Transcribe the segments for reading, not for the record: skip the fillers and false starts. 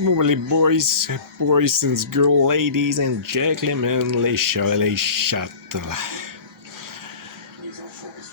Les boys and girls, ladies and gentlemen, les chats, les chattes.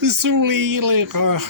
Les souris, les rats.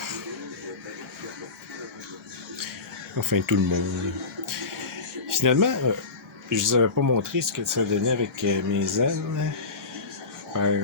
Enfin, tout le monde. Finalement, je vous avais pas montré ce que ça donnait avec mes ânes.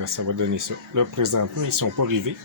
Ça va donner ça. Là, présentement, ils sont pas rivés.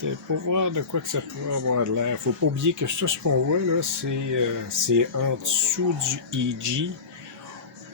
C'était pour voir de quoi que ça pourrait avoir de l'air. Faut pas oublier que tout ce qu'on voit, là, c'est en dessous du EG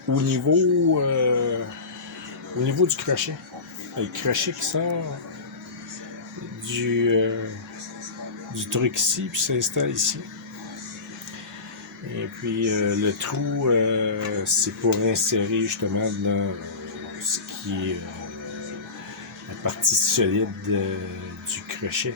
au niveau du crochet. Le crochet qui sort du truc ici, puis s'installe ici. Et puis le trou, c'est pour insérer justement dans ce qui est la partie solide du crochet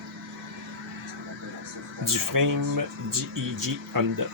du frame du EG Honda.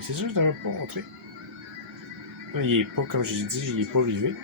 C'est sûr que je n'avais pas montré. Là, il est pas, comme j'ai dit, il est pas rivé.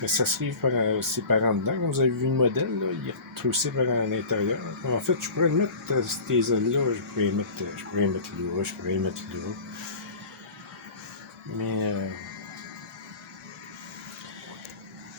Mais ça se rive c'est par en dedans. Comme vous avez vu le modèle, là, il est retroussé par l'intérieur. En fait, je pourrais mettre ces ailes-là, je pourrais les mettre là. Mais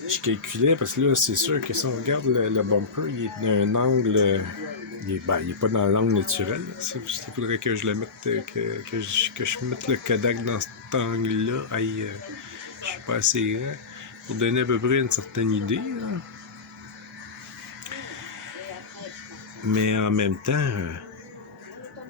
je calculais parce que là, c'est sûr que si on regarde le bumper, il est d'un angle. Il est pas dans l'angle naturel. Il faudrait que je le mette, que je mette le Kodak dans cet angle-là. Je suis pas assez grand pour donner à peu près une certaine idée. Là. Mais en même temps,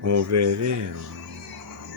on verrait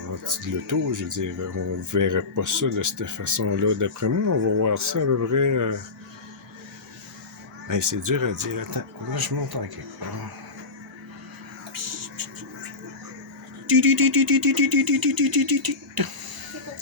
en dessous de l'auto, je veux dire, on verrait pas ça de cette façon-là. D'après moi, on va voir ça à peu près. C'est dur à dire. Attends, là je monte en quelque part.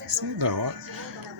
C'est dehors.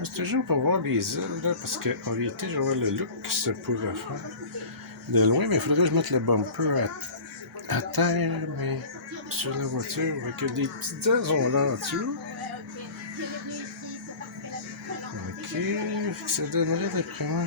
C'est toujours pour voir les îles, là, parce qu'en réalité, je vois le look que ça pourrait faire. De loin, mais il faudrait que je mette le bumper à terre, mais sur la voiture, avec des petites ailes là en dessous. Ok, ça donnerait d'après moi.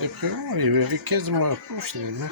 D'après moi, on les verrait quasiment pas finalement.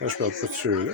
Là, je parle pas de ceux-là.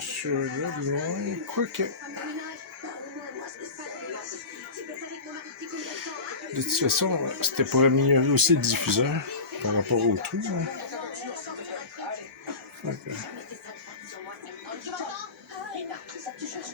Ceux-là, de loin, quoique. De toute façon, c'était pour améliorer aussi le diffuseur par rapport au trou. Hein. Okay.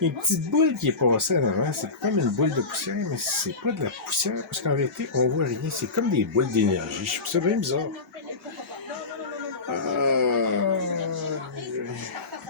Il y a une petite boule qui est passée en avant, c'est comme une boule de poussière, mais c'est pas de la poussière, parce qu'en réalité, on voit rien, c'est comme des boules d'énergie. Je trouve ça bien bizarre.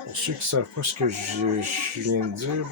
Pour ceux qui ne savent pas ce que je viens de dire,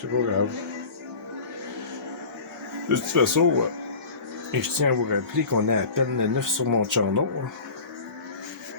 c'est pas grave. De toute façon, je tiens à vous rappeler qu'on est à peine 9 sur mon channel.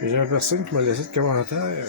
J'ai une personne qui m'a laissé de commentaire.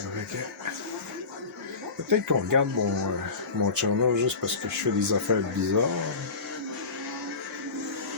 Peut-être qu'on regarde mon channel juste parce que je fais des affaires bizarres.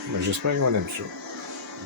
Mais j'espère qu'on aime ça.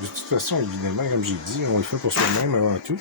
De toute façon, évidemment, comme j'ai dit, on le fait pour soi-même avant tout.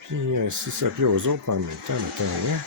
Puis si ça plaît aux autres en même temps, rien.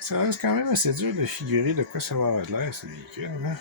Ça reste quand même assez dur de figurer de quoi ça va avoir de l'air, ce véhicule. Hein?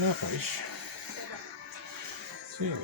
La pêche. C'est vrai.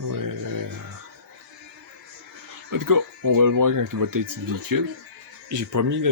Ouais. En tout cas, on va le voir quand il va être le véhicule. J'ai pas mis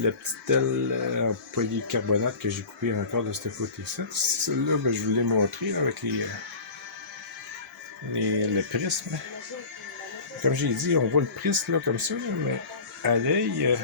la petite aile en polycarbonate que j'ai coupé encore de ce côté-ci. Celle-là, je vous l'ai montré avec le prisme. Comme j'ai dit, on voit le prisme là, comme ça, là, mais à l'œil,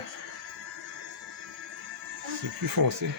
c'est plus foncé.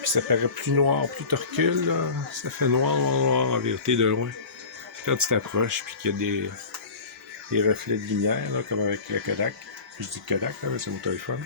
Puis ça paraît plus noir, plus tu recules, là, ça fait noir en vérité de loin. Quand tu t'approches, puis qu'il y a des reflets de lumière, là, comme avec le Kodak. Je dis Kodak, là, c'est mon téléphone.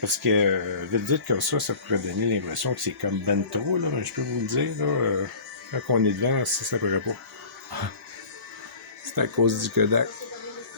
Parce que, vite comme ça pourrait donner l'impression que c'est comme ben trop, là, je peux vous le dire, là, quand on est devant, ça pourrait pas. C'est à cause du Kodak,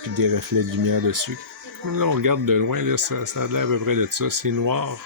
puis des reflets de lumière dessus. Là, on regarde de loin, là, ça a l'air à peu près de ça. C'est noir.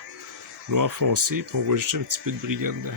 Noir foncé, puis on voit juste un petit peu de brillant dedans.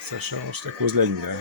Ça change, c'est à cause de la lumière.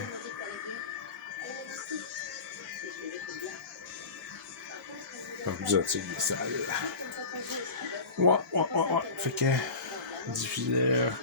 Vous les salles. Ouais. Fait que, diffuseur.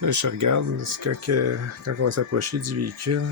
Là, je regarde, c'est quand on va s'approcher du véhicule,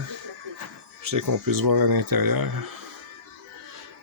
je sais qu'on peut se voir à l'intérieur.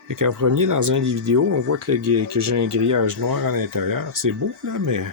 Fait qu'en premier, dans une des vidéos, on voit que j'ai un grillage noir à l'intérieur. C'est beau, là, mais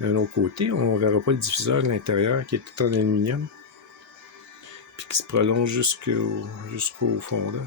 d'un autre côté, on verra pas le diffuseur de l'intérieur qui est tout en aluminium. Puis qui se prolonge jusqu'au fond, là.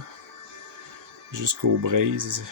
Jusqu'aux braises.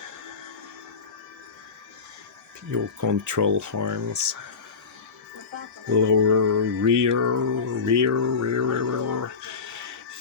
Puis aux control arms. Lower, rear.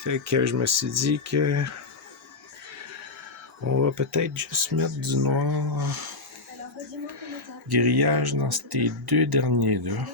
Fait que je me suis dit que on va peut-être juste mettre du noir grillage dans ces deux derniers-là.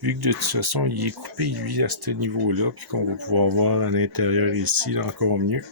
Vu que de toute façon, il est coupé, lui, à ce niveau-là, puis qu'on va pouvoir voir à l'intérieur ici, là, encore mieux.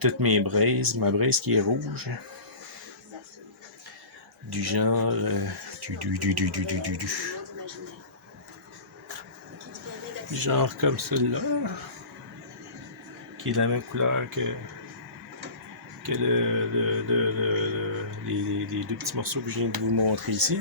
Toutes mes braises, ma braise qui est rouge. Du genre... genre comme celle-là. Qui est de la même couleur que les deux petits morceaux que je viens de vous montrer ici.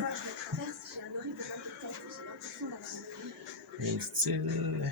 Même style.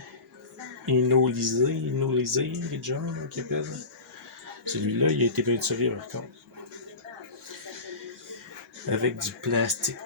Inolisé, genre, qui appelle. Celui-là, il a été peinturé par contre. Avec du plastique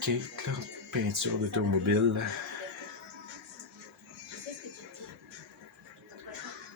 cake, là, peinture d'automobile.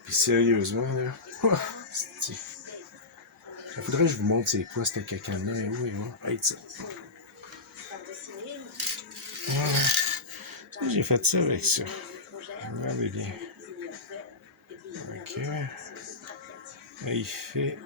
Puis sérieusement, là, il faudrait que je vous montre c'est quoi cette cacane-là. Et où? Hey, ça. Voilà. J'ai fait ça avec ça. Regardez bien. Ok. Là, il fait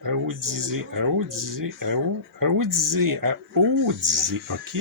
aodisé. Ok.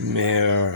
Mais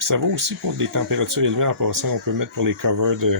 ça vaut aussi pour des températures élevées en passant. On peut mettre pour les covers de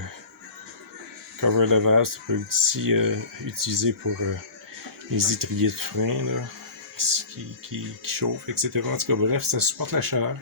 vase. Ça peut aussi utiliser pour les étriers de frein là, qui chauffent, etc. En tout cas, bref, ça supporte la chaleur.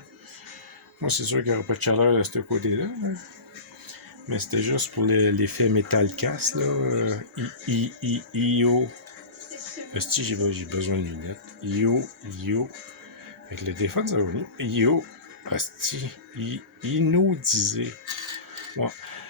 Moi, c'est sûr qu'il n'y aura pas de chaleur de ce côté-là. Hein. Mais c'était juste pour l'effet métal casse. Là. IO. Est-ce que j'ai besoin de lunettes? IO. Avec le téléphone, ça va venir. IO. Asti. Inodisé. Ouais.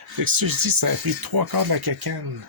Fait que si je dis, ça a pris 3/4 de la cacane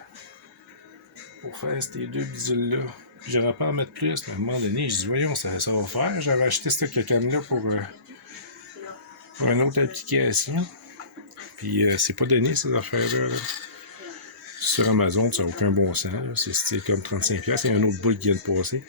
pour faire ces deux bidules-là. J'aurais pas à en mettre plus, mais à un moment donné, je dis, voyons, ça va faire. J'avais acheté cette cacane-là pour une autre application. Puis c'est pas donné, ces affaires-là. Là. Sur Amazon, ça n'a aucun bon sens. C'est comme 35$. Il y a un autre bout qui vient de passer.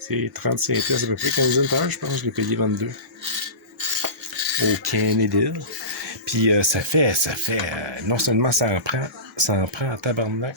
C'est 35$ à peu près. Quinzaine par heure, je pense que je l'ai payé 22. Au Canada. Puis ça fait non seulement ça en prend en tabarnak.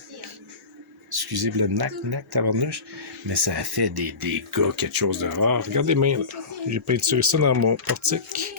Excusez le nac, tabarnouche, mais ça a fait des dégâts, quelque chose de rare. Regardez bien, là. J'ai peinturé ça dans mon portique.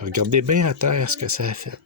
Regardez bien à terre ce que ça a fait.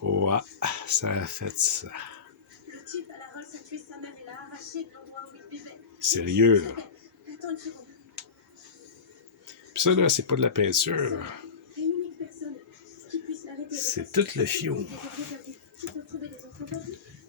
Ouais, ça a fait ça. Sérieux, là. Puis ça, là, c'est pas de la peinture, là. C'est tout le fioul.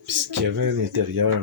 Puis ce qu'il y avait à l'intérieur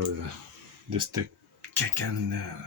de cette cacane-là.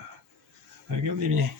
Regardez bien.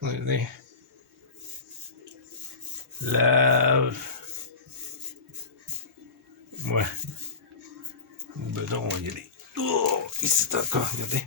Regardez. Lave. Ouais. Ben non, on va y aller. Oh, ici c'est encore, regardez.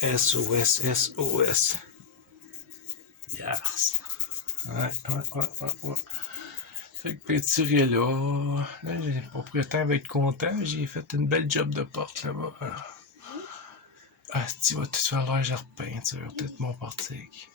SOS. Yes. Ouais. Fait que peinturer là. Là, le propriétaire va être content. J'ai fait une belle job de porte là-bas. Ah, tu vas tout faire l'air, je repeins, tu vas peut-être mon portique.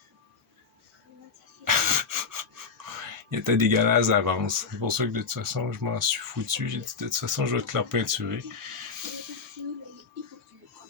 Il était dégueulasse d'avance. C'est pour ça que de toute façon, je m'en suis foutu. J'ai dit, de toute façon, je vais te la peinturer.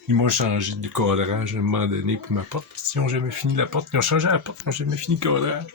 Ils m'ont changé de cadrage à un moment donné pour ma porte. Ils n'ont jamais fini la porte. Ils ont changé la porte, ils n'ont jamais fini le cadrage.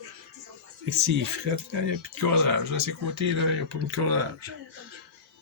Fait que c'est fret, il n'y a plus de cadrage. De ces côtés-là, il n'y a pas de cadrage.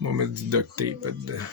On va mettre du duct tape dedans.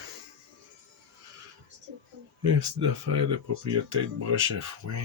C'est d'affaires de propriété de broche à foin.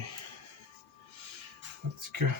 En tout cas,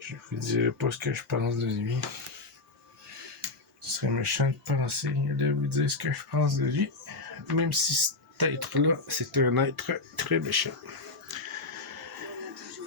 je ne vous dirai pas ce que je pense de lui. Ce serait méchant de penser, de vous dire ce que je pense de lui. Même si cet être-là, c'est un être très méchant.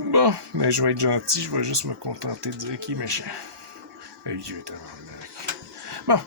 Bon, mais je vais être gentil, je vais juste me contenter de dire qu'il est méchant. Vieux tabarnak. Bon,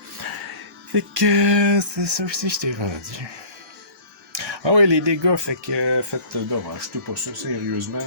fait que c'est ça aussi que je t'ai rendu. Ah ouais, les dégâts, fait que faites dommage, achetez pas ça sérieusement, là.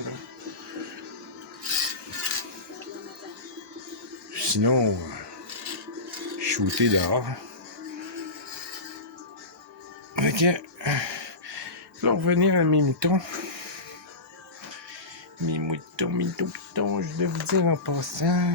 Sinon, shooter dehors. Fait que, je vais revenir à mes moutons. Mes moutons, je vais vous dire en passant.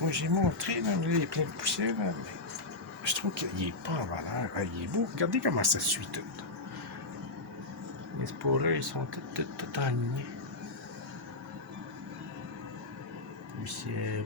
Moi, j'ai montré, là, il est plein de poussière, là, mais je trouve qu'il est pas en valeur. Ah, il est beau. Regardez comment ça suit tout. Les sporeurs, ils sont tout alignés. Poussière.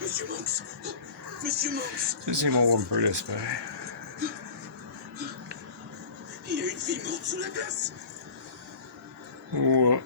Monsieur Monks. Ça, c'est mon Whomper d'espère. Il y a une fille morte sous la glace. Ouais.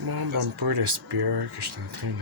Mon bumper de spear que je suis en train de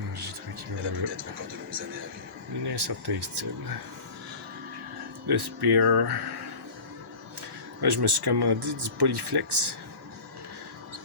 manger tranquillement. Elle a peut-être encore de longues années à vivre. Un certain style. Le spear. Là, je me suis commandé du Polyflex.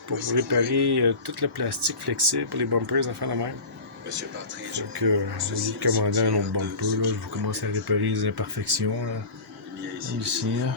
Pour réparer tout le plastique flexible pour les bumpers, à faire la même. Monsieur Partridge. Donc, j'ai commandé un autre bumper. Là, je vais commencer à réparer les imperfections. Là. Ici, là.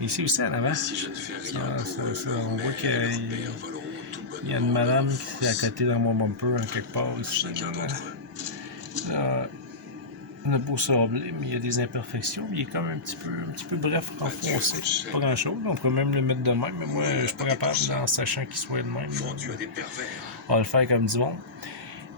Ici aussi, en avant. Si je ne fais rien on voit qu'il y a une madame qui est à côté dans mon bumper, en quelque part ici. Là, on a beau sabler, mais il y a des imperfections. Il est comme un petit peu bref, enfoncé. Pas grand-chose. On pourrait même le mettre de même, mais moi, je suis pas capable, en sachant qu'il soit de même. On va le faire comme du monde.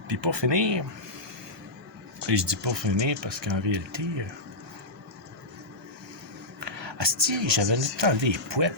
Puis pour finir, et je dis pas finir parce qu'en réalité... Asti, j'avais enlevé les poils.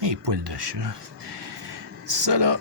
Les poils de chat. Ça là,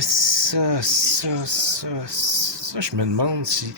ça, je me demande si...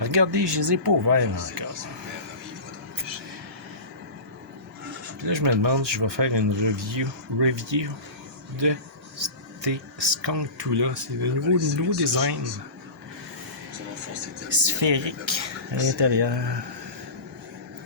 Regardez, je les ai pas ouverts encore. Puis là, je me demande si je vais faire une review de ces skunks tout-là. C'est le nouveau design. Sphérique à l'intérieur.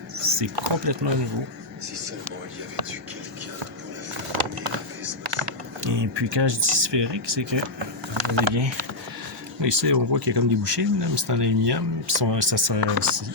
C'est complètement nouveau. Si seulement il y avait eu quelqu'un pour la faire venir avec ce Et puis quand je dis sphérique, c'est que, regardez bien, là, ici on voit qu'il y a comme des bouchées, là, mais c'est en aluminium, puis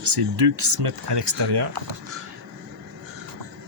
c'est deux qui se mettent à l'extérieur.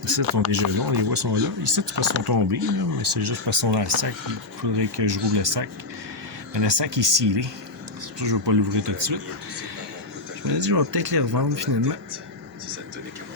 Ici, ils sont déjà là, on les voit, sont là. Ici, ils sont tombés, là, mais c'est juste parce qu'ils sont dans le sac, il faudrait que je rouvre le sac. Mais le sac est scellé, c'est pour ça que je ne vais pas l'ouvrir tout de suite. Je me dis, je vais peut-être les revendre finalement. Si ça ne tenait qu'à moi.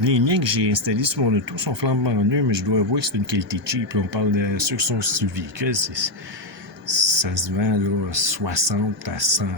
Les miens que j'ai installés sur mon auto sont flambant neufs, mais je dois avouer que c'est une qualité cheap. Là, on parle de ceux qui sont sur le véhicule, ça se vend là, 60 à 100 $. Là.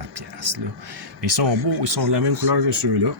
Mais ils sont beaux, ils sont de la même couleur que ceux-là.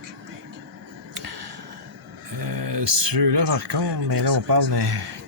Ceux-là, par contre, mais là, on parle de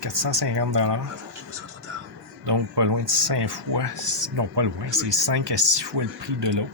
450 $. Donc, pas loin de 5 fois, non, pas loin, c'est 5 à 6 fois le prix de l'autre.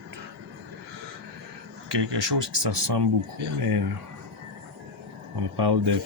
Quelque chose qui se ressemble beaucoup, mais on parle de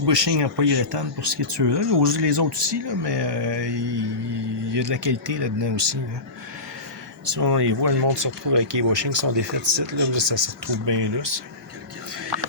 bushing en polyuréthane pour ce qui est de ceux-là. Il y a aussi les autres aussi, là, mais il y a de la qualité là-dedans aussi. Là. Si on les voit, le monde se retrouve avec les bushings qui sont défaits de site, là, ça se retrouve bien lousse.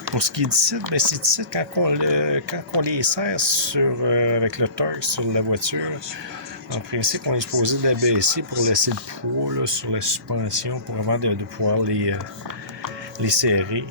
Pour ce qui est du site, ben c'est du site quand on les serre avec le torque sur la voiture. En principe, on est supposé l'abaisser pour laisser le poids là, sur la suspension pour avant de pouvoir les serrer.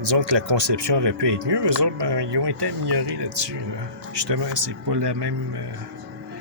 Disons que la conception aurait pu être mieux. Eux autres, ben, ils ont été améliorés là-dessus. Là. Justement, c'est pas la même...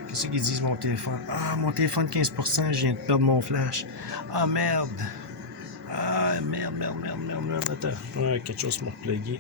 Qu'est-ce qu'ils disent, mon téléphone? Ah, mon téléphone, 15%, je viens de perdre mon flash. Ah, merde! Ah, merde. Attends, quelque chose m'a replugué.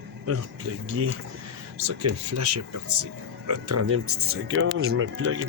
C'est pour ça que le flash est parti. Attendez une petite seconde, je me plug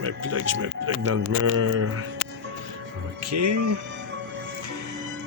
dans le mur. Ok.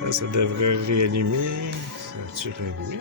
Là, ça devrait réallumer. Ça va-tu réallumer?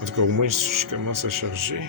En tout cas, au moins, je commence à charger.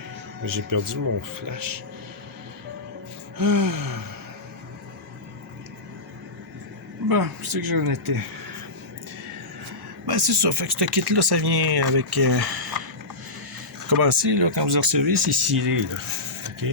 Mais j'ai perdu mon flash. Bon, je sais que j'en étais. Ben, c'est ça. Fait que ce kit-là, ça vient avec... Commencer, là, quand vous en recevez, c'est scellé, là. OK?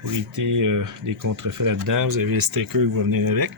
Pour éviter des contrefaits là-dedans, vous avez le sticker qui va venir avec.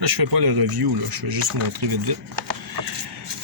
Là, je fais pas le review, là. Je vais juste montrer vite.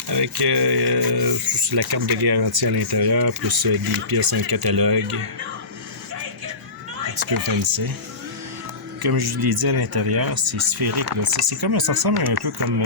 Avec la carte de garantie à l'intérieur, plus des pièces, un catalogue. Un petit peu fancy. Comme je vous l'ai dit à l'intérieur, c'est sphérique, là. C'est comme, ça ressemble un peu comme...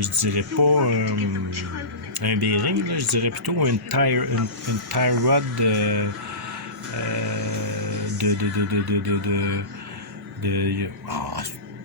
je dirais pas un bearing, là, je dirais plutôt une tie rod de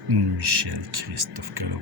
Michel Christophe Colomb.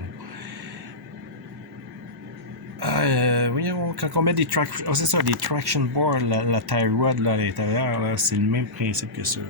Voyons, quand on met des c'est ça, des traction bars, la tie rod là, à l'intérieur, là, c'est le même principe que ça.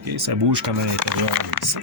Okay, ça bouge comme à l'intérieur ici, là.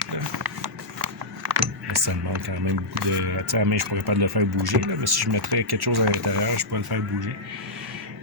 Ça demande quand même beaucoup de... Tu sais, à la main, je pourrais pas le faire bouger, là, mais si je mettrais quelque chose à l'intérieur, je pourrais le faire bouger.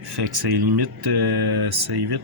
Fait que ça évite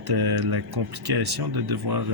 la complication de devoir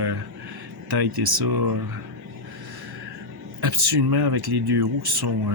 tighter ça absolument avec les deux roues qui sont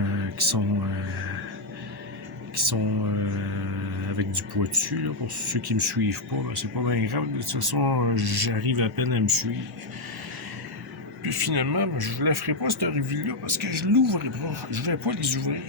avec du poids dessus. Là. Pour ceux qui me suivent pas, ben, c'est pas bien grave. De toute façon, j'arrive à peine à me suivre. Puis finalement, je ne vous la ferai pas cette revue-là parce que je l'ouvrirai pas. Je ne vais pas les ouvrir.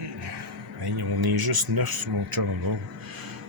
Hey, on est juste 9 sur mon channel.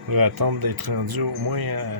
On va attendre d'être rendu au moins à...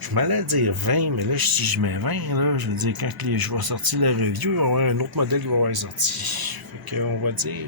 Je m'allais dire 20, mais là, si je mets 20, là, je veux dire, quand je vais sortir la review, il va y avoir un autre modèle qui va avoir sorti. Fait qu'on va dire...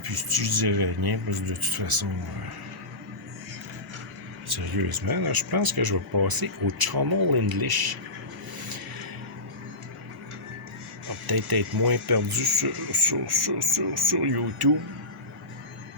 puis si je dirais rien, parce que de toute façon... Sérieusement, là, je pense que je vais passer au channel English. On va peut-être être moins perdu sur YouTube.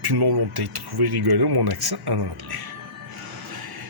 Puis le monde va peut-être trouver rigolo mon accent en anglais.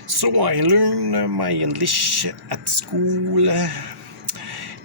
So I learned my English at school.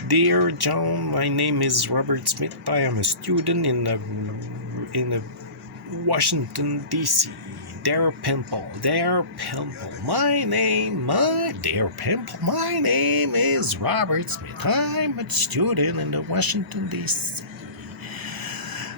Dear John, my name is Robert Smith. I am a student in Washington, D.C. Dear Pimple, my name is Robert Smith. I'm a student in the Washington, D.C.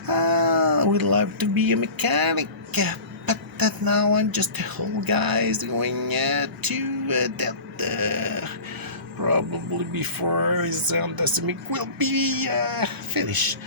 I would love to be a mechanic, but that now I'm just a whole guy going to that probably before his decimic will be finished.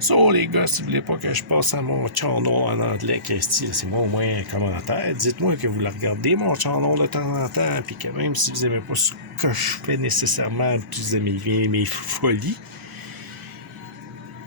So, les gars, si vous voulez pas que je passe à mon channel en anglais, c'est moi au moins un commentaire. Dites-moi que vous le regardez, mon channel, de temps en temps, puis que même si vous n'aimez pas ce que je fais nécessairement, vous aimez bien mes folies.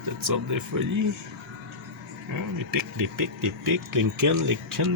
Toutes sortes de folies. Les pics, Lincoln,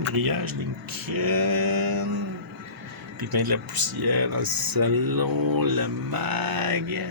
grillage, Lincoln. Puis plein de la poussière dans le salon, le mag.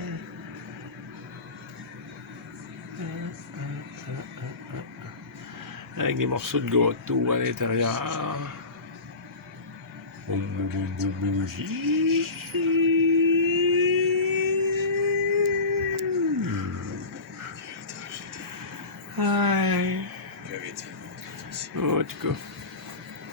Avec des morceaux de gâteau à l'intérieur. Bougie. Ouais. Oh, en tout cas.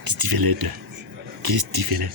Qu'est-ce que tu fais là, toi? Qu'est-ce que tu fais là?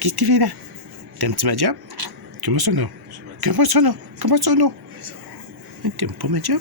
Qu'est-ce que tu fais là? T'aimes-tu ma job? Comment ça, non? Comment ça, non? T'aimes pas ma job?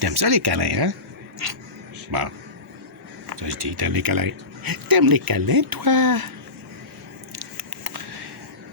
T'aimes ça, les câlins, hein? Bon. Ça, je dis, t'aimes les câlins. T'aimes les câlins, toi?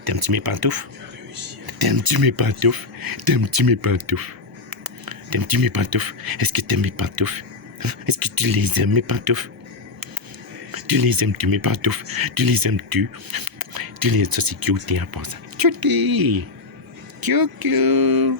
T'aimes-tu mes pantoufles? T'aimes-tu mes pantoufles? Est-ce que t'aimes mes pantoufles? Est-ce que tu les aimes, mes pantoufles? Tu les aimes-tu, mes pantoufles? Ça, c'est cute, en passant. Cutie! Cucu!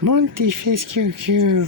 Monte tes fesses, Cucu!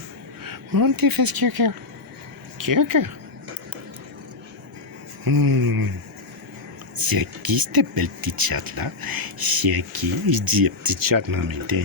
C'est à qui cette belle petite chatte là? C'est à qui? Je dis petite chatte, mais en même temps.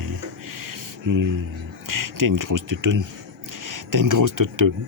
T'es une grosse toutoune. T'es une grosse toutoune.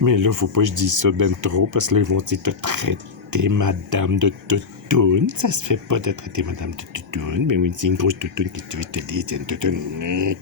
Mais là, faut pas que je dise ça ben trop, parce que là, ils vont te traiter madame de toutoune. Ça se fait pas de traiter madame de toutoune. Mais oui, c'est une grosse toutoune que tu veux te dire. C'est une toutoune.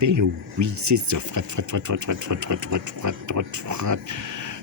Ben oui, c'est ça. Frotte, frotte, frotte, frotte, frotte, frotte, frotte, frotte, frotte, frotte, frotte,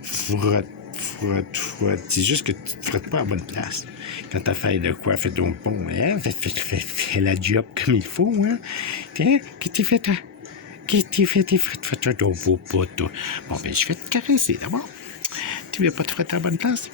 frotte, frotte, frotte. C'est juste que tu te frottes pas à la bonne place. Quand t'as fait de quoi, fais donc bon, hein? Fais la job comme il faut, hein? Tiens, qu'est-ce que tu fais, toi? Qu'est-ce que tu fais, tes frottes, frottes, ton beau pas, toi? Bon, ben, je vais te caresser, d'abord. Tu veux pas te frotter à la bonne place?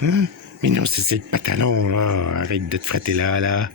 Hein? Mais non, c'est le pantalon, là. Arrête de te frotter là, là.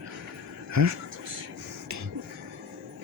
Hein?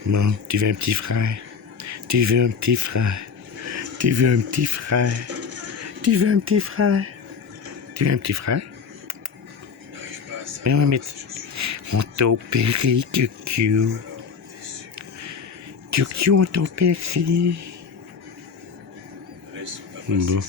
Bon, tu veux un petit frère? Tu veux un petit frère? Tu veux un petit frère? Tu veux un petit frère? Tu veux un petit frère? Mais oui, mais on t'a opéré, Cucu. Cucu, on t'a opéré. Bon,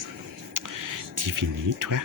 t'es fini, toi?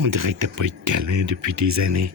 On dirait que t'as pas eu de câlin depuis des années.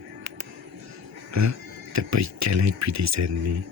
Hein? T'as pas eu de câlin depuis des années.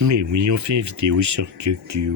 Mais oui, on fait une vidéo sur Cucu.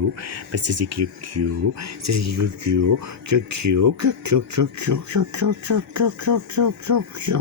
Parce que c'est Cucu. C'est Cucu. Cucu. Cucu. Cucu. Cucu.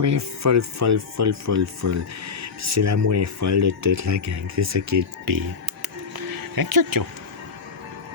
Elle est folle, folle, folle, folle, folle. Puis c'est la moins folle de toute la gang. C'est ça qui est le pire. Hein, Cucu?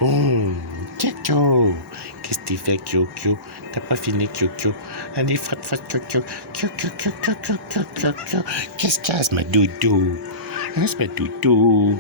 Oh, Cucu. Qu'est-ce que tu fais, Cucu? T'as pas fini, Cucu. Allez, frotte, frotte, Cucu. Cucu, Cucu, Cucu, Cucu. Qu'est-ce qu'il y a, ma doudou? Hein, c'est ma doudou.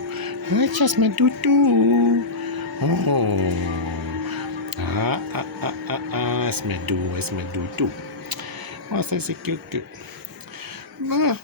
Hein, c'est ma doudou. Oh. Ah, ah, ah, ah, ah, c'est ma doudou. Oh, ça, c'est Cucu. Bon,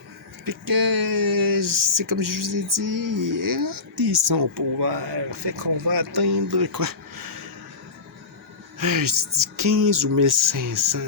fait que, c'est comme je vous ai dit, ils sont pas ouverts. Fait qu'on va atteindre quoi? Je dis 15 ou 1500.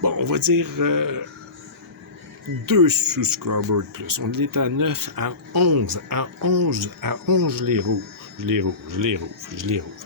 Bon, on va dire 2 subscribers de plus. On est à 9, à 11. À 11, je les rouvre.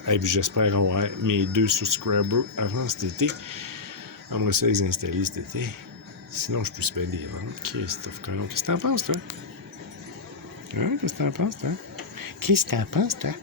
Et puis j'espère avoir mes 2 subscribers avant cet été. J'aimerais ça les installer cet été. Sinon, je peux se payer des ventes. Qu'est-ce que t'en penses, toi? Hein? Qu'est-ce que t'en penses, toi? Qu'est-ce que t'en penses, toi?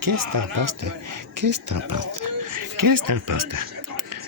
Qu'est-ce que t'en penses, toi? Qu'est-ce que t'en penses, toi? Qu'est-ce que t'en penses, toi?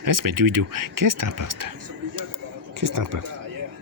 Hein, c'est ma doudou. Qu'est-ce que t'en penses, toi? Qu'est-ce que t'en penses?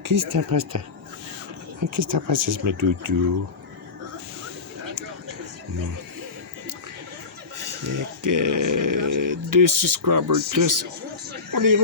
Qu'est-ce que t'en penses, toi? Qu'est-ce que t'en penses, c'est ma doudou? Non. Fait que 2 subscribers plus. On les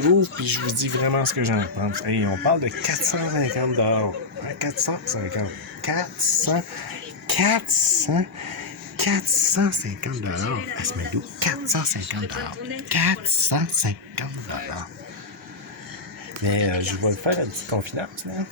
rouvre, puis je vous dis vraiment ce que j'en pense. Hey, on parle de 450 $. Hein, 450. 450 $. Asmadou, 450 $. 450 $. Mais je vais le faire une petite confidence, là.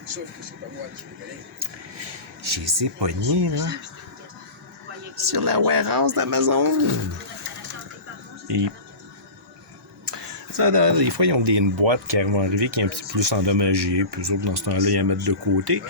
Je les ai pognés, là. Sur la warehouse d'Amazon. Et ça, là, des fois, ils ont une boîte qui vont arriver qui est un petit peu plus endommagée. Puis eux autres, dans ce temps-là, ils la mettent de côté.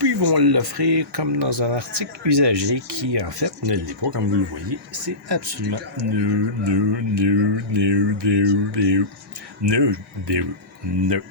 Puis ils vont l'offrir comme dans un article usagé qui, en fait, ne l'est pas, comme vous le voyez. C'est absolument no.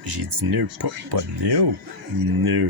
J'ai dit no, pas no. No.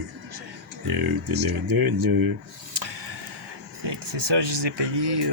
C'est ça, je les ai payés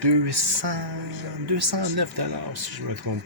209 $, si je me trompe.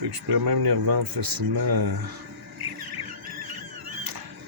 Fait que je pourrais même les revendre facilement à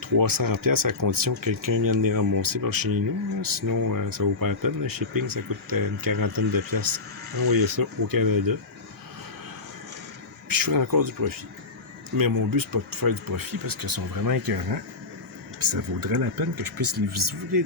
300 $ à condition que quelqu'un vienne les ramasser par chez nous. Là. Sinon, ça vaut pas la peine. Le shipping, ça coûte une quarantaine de pièces. Envoyez ça au Canada. Puis je ferai encore du profit. Mais mon but, c'est pas de faire du profit parce qu'ils sont vraiment écœurants. Puis ça vaudrait la peine que je puisse les ouvrir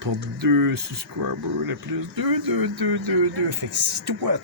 pour 2 subscribers de plus. 2. Fait que si toi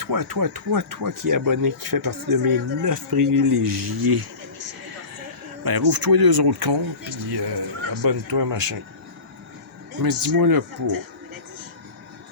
qui es abonné, qui fait partie de mes 9 privilégiés, ben rouvre-toi 2 autres comptes, puis abonne-toi, machin. Mais dis-moi le pour.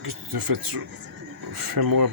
Qu'est-ce que tu as fait ça? Fais-moi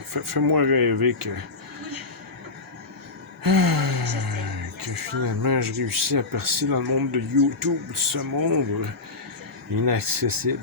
rêver que que finalement je réussis à percer dans le monde de YouTube, ce monde inaccessible.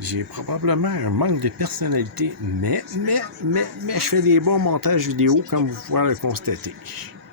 J'ai probablement un manque de personnalité, mais je fais des bons montages vidéo, comme vous pouvez le constater.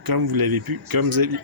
Comme vous l'avez pu, comme vous avez...